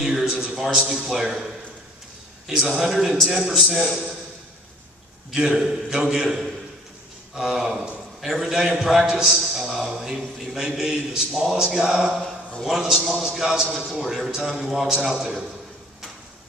years as a varsity player. He's 110% go-getter. Every day in practice, he may be the smallest guy or one of the smallest guys on the court every time he walks out there.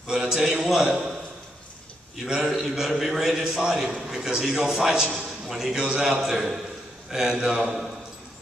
But I tell you what, you better be ready to fight him, because he's gonna fight you when he goes out there. And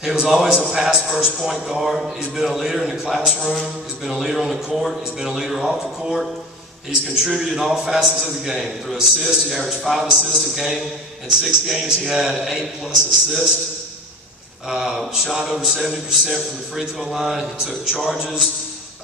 he was always a pass-first point guard. He's been a leader in the classroom. He's been a leader on the court. He's been a leader off the court. He's contributed in all facets of the game. Through assists, he averaged 5 assists a game. In 6 games, he had 8+ assists. Shot over 70% from the free throw line. He took charges,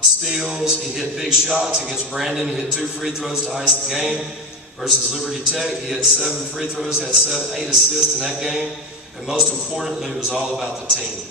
steals. He hit big shots against Brandon. He hit 2 free throws to ice the game. Versus Liberty Tech, he had 7 free throws, had 8 assists in that game. And most importantly, it was all about the team.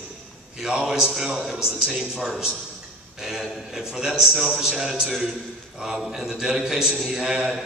He always felt it was the team first. And for that selfish attitude and the dedication he had,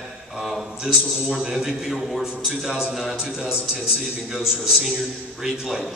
this award, the MVP award for 2009-2010 season, goes to a senior, Reed Clayton.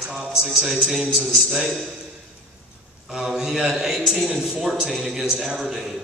Top 6A teams in the state. He had 18 and 14 against Aberdeen,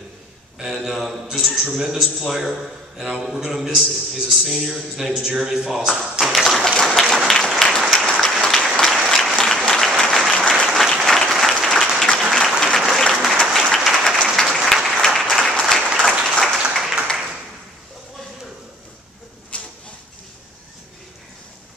and just a tremendous player, and we're going to miss him. He's a senior. His name's Jeremy Foster.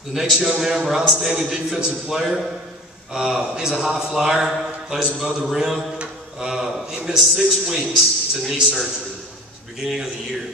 The next young man, our outstanding defensive player, he's a high flyer, plays above the rim. He missed 6 weeks to knee surgery at the beginning of the year.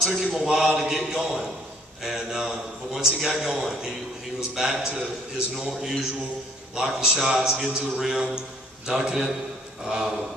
Took him a while to get going, but once he got going, he was back to his usual blocking shots, getting to the rim, dunking it,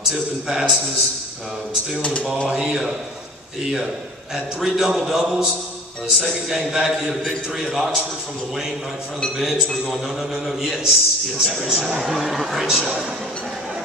tipping passes, stealing the ball. He had 3 double-doubles. The second game back, he had a big 3 at Oxford from the wing right in front of the bench. We're going, no, yes, great shot.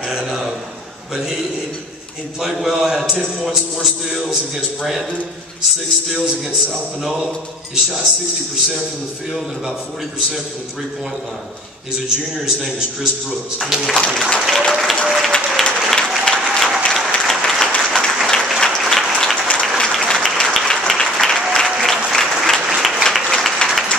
And but he played well. Had 10 points, 4 steals against Brandon, 6 steals against South Panola. He shot 60% from the field and about 40% from the 3-point line. He's a junior. His name is Chris Brooks.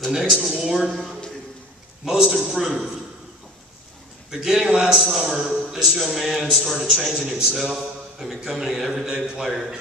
The next award, Most Improved. Beginning last summer, this young man started changing himself and becoming an everyday player.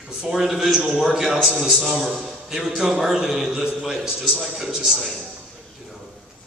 Before individual workouts in the summer, he would come early and he'd lift weights, just like Coach is saying.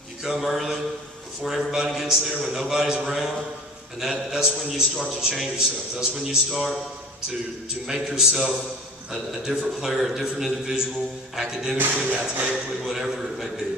You come early before everybody gets there, when nobody's around, and that's when you start to change yourself. That's when you start to make yourself a different player, a different individual, academically, athletically, whatever it may be.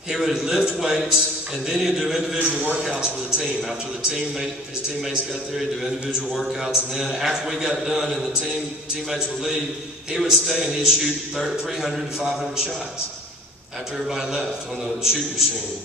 He would lift weights, and then he'd do individual workouts with the team. After his teammates got there, he'd do individual workouts, and then after we got done and the teammates would leave, he would stay and he'd shoot 300 to 500 shots after everybody left on the shooting machine.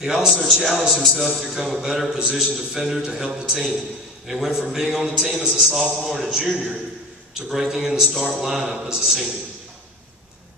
He also challenged himself to become a better position defender to help the team. And he went from being on the team as a sophomore and a junior to breaking in the start lineup as a senior.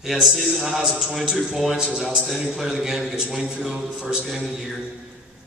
He had season highs of 22 points. He was outstanding player of the game against Wingfield, the first game of the year.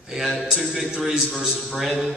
He had 2 big threes versus Brandon.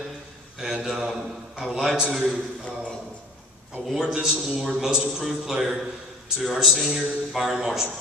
And I would like to award this award, Most Improved Player, to our senior, Byron Marshall.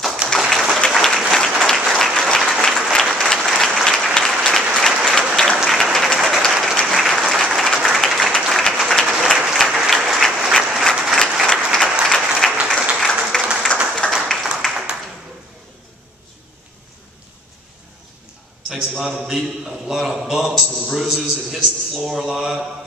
Takes a lot of bumps and bruises, and hits the floor a lot,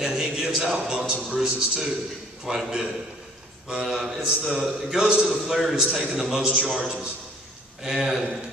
and he gives out bumps and bruises too, quite a bit. But it goes to the player who's taken the most charges. And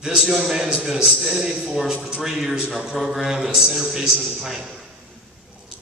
this young man has been a steady force for 3 years in our program and a centerpiece in the paint.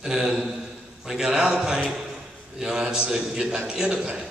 And When he got out of the paint, I had to get back in the paint,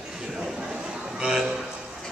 But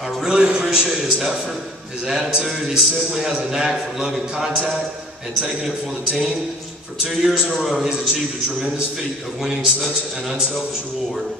I really appreciate his effort, his attitude. He simply has a knack for loving contact and taking it for the team. For 2 years in a row, he's achieved a tremendous feat of winning such an unselfish award.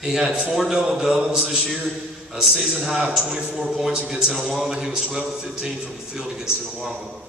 He had 4 double-doubles this year, a season high of 24 points against Itawamba. He was 12 of 15 from the field against Itawamba.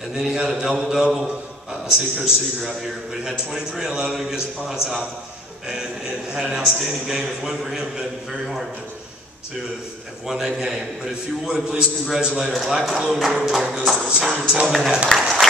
And then he had a double-double. I see Coach Seeger out here, but he had 23 and 11 against Pontotoc and had an outstanding game. If it wasn't for him, it would have been very hard to have won that game. But if you would, please congratulate our Black and Blue Award winner. It goes to Senior Tillman Hatton.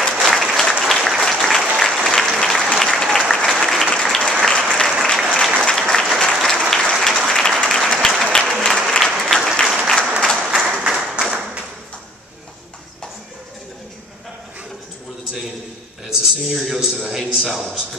And it's a senior, it goes to the Hayden Salvers.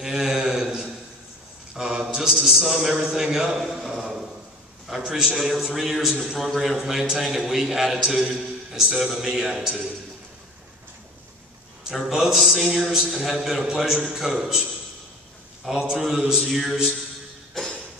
And just to sum everything up, I appreciate every 3 years in the program of maintaining a we attitude instead of a me attitude. They're both seniors and have been a pleasure to coach all through those years.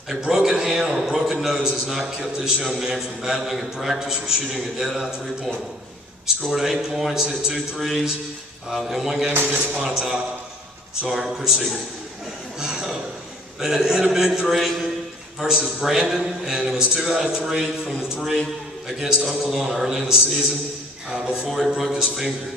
A broken hand or a broken nose has not kept this young man from battling in practice or shooting a dead-eye three-pointer. He scored 8 points, hit 2 threes in one game against Pontotoc. Sorry, Coach Seeger. But it hit a big 3 versus Brandon, and it was 2 out of 3 from the 3 against Oklahoma early in the season before he broke his finger.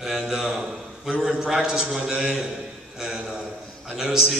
And we were in practice one day, and I noticed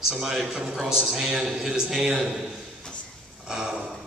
somebody had come across his hand and hit his hand. And,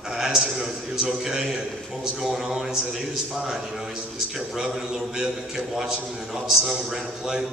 I asked him if he was okay and what was going on. He said he was fine. He just kept rubbing it a little bit, but kept watching. And all of a sudden, we ran a play.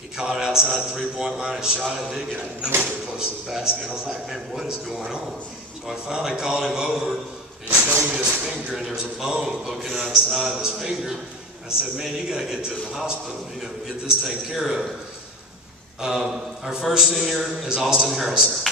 He caught it outside the three-point line and shot it. It got nowhere close to the basket. I was like, man, what is going on? So I finally called him over. He showed me his finger, and there's a bone poking out the side of his finger. I said, man, you got to get to the hospital, get this taken care of. Our first senior is Austin Harrelson.